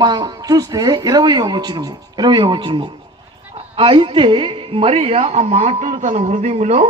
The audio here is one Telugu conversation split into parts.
మనం చూస్తే 20వ వచనము అయితే మరియా ఆ మాటలు తన హృదయములో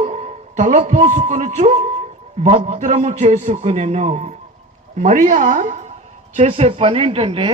తలపోసుకొనుచు భద్రము చేసుకునేను. మరియా చేసే పని ఏంటంటే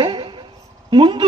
ముందు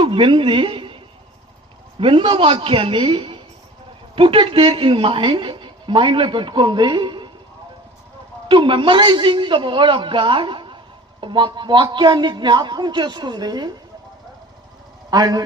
విన్న వాక్యాన్ని పుట్ ఇట్ దేర్ ఇన్ మైండ్లో పెట్టుకుంది. To memorising the word of God, వాక్యాన్ని జ్ఞాపకం చేసుకుంది. And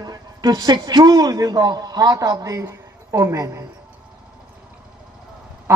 to secure in the heart of the women,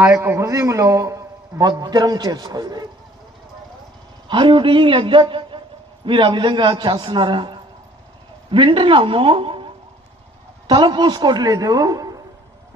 ఆ యొక్క హృదయంలో భద్రం చేసుకుంది. Are you doing like that? మీరు ఆ విధంగా చేస్తున్నారా? వింటున్నాము, తల పూసుకోవట్లేదు,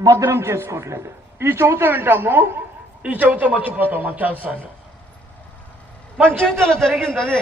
భద్రం చేసుకోవట్లేదు. ఈ చెవుతో వింటాము, ఈ చెవుతో మర్చిపోతాము చాలాసార్లు. మన జీవితంలో జరిగింది అదే.